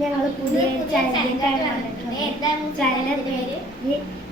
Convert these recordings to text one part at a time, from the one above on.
ഞങ്ങൾ പുതിയ ചാനലിന്റെ പേര്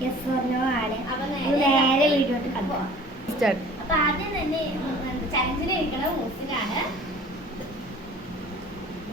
യെസ് ഓർ നോ ആണ്. നേരെ വീഡിയോ അപ്പൊ ആദ്യം തന്നെ ചലഞ്ചിലിരിക്കണ മൂസിനാണ്.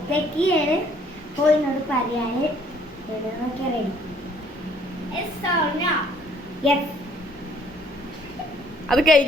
തെക്കിയാണ് പോയിനോട് പറയാന് നോക്കിയാ ready. Yes or no? Yes. അത് കൈ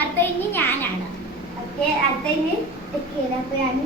അടുത്ത ഇനി ഞാനാണ്. അടുത്ത ഇനി തെക്കിയാണ്. അപ്പൊ ഞാൻ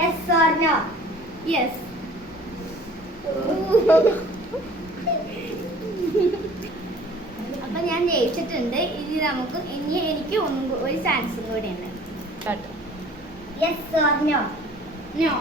യെസ് ഓർ നോ? യെസ്. അപ്പൊ ഞാൻ ജയിച്ചിട്ടുണ്ട്. ഇനി എനിക്ക് ഒരു ചാൻസും കൂടി ഉണ്ട്. Yes or no? നോ.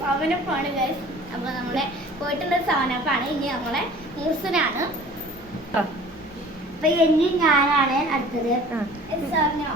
സവനപ്പാണ് ഗൈസ്. അപ്പൊ നമ്മളെ പോയിട്ടുള്ള സവനപ്പാണ്. ഇനി നമ്മളെ മൂസനാണ്. അപ്പൊ ഇനി ഞാനാണ് അടുത്തത്. Yes or no?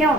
നോ.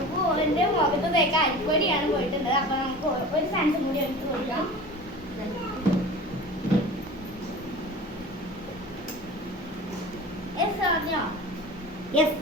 അപ്പൊ എന്റെ മുഖത്ത് തേക്കാൻ അരിപ്പൊടിയാണ് പോയിട്ടുള്ളത്. അപ്പൊ നമുക്ക് ഒരു ചാൻസും കൂടി എടുത്ത് കൊടുക്കാം. Yes or no? യെസ്.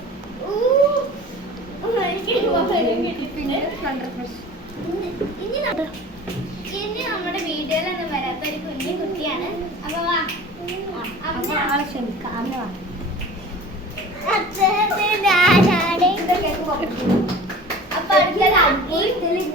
ഇനി നമ്മുടെ വീഡിയോയിലൊന്നും വരാത്ത ഒരു കുഞ്ഞു കുട്ടിയാണ്. അപ്പൊ വാ. അപ്പൊ അടുത്തത്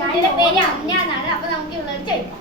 ഇതിന്റെ പേര് അമ്ന എന്നാണ്. അപ്പൊ നമുക്ക് ഇവിടെ ചോദിക്കാം.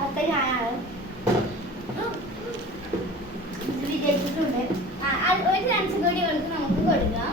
അടുത്ത ഞാനാണ്. വിജയിച്ചിട്ടുണ്ട്. ഒരു ചാൻസ് കൂടി കൊടുത്ത് നമുക്ക് കൊടുക്കാം.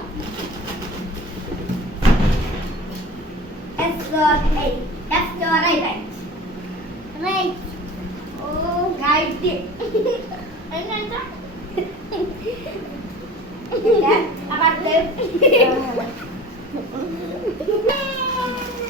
Left or right? Left or right? Right. Oh, right. എന്താ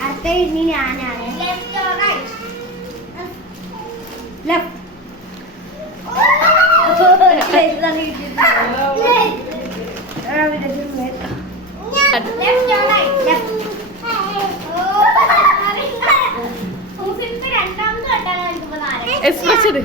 അടുത്ത ഇനി ഞാനാണ്. Left or right? Left. Left or right? Left. രണ്ടാമത് കട്ടാണ് എനിക്കിപ്പോ നാല്. എസ്പെഷ്യലി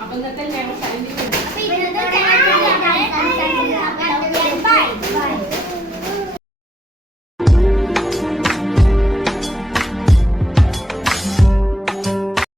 അപ്പൊ ഇന്നത്തെ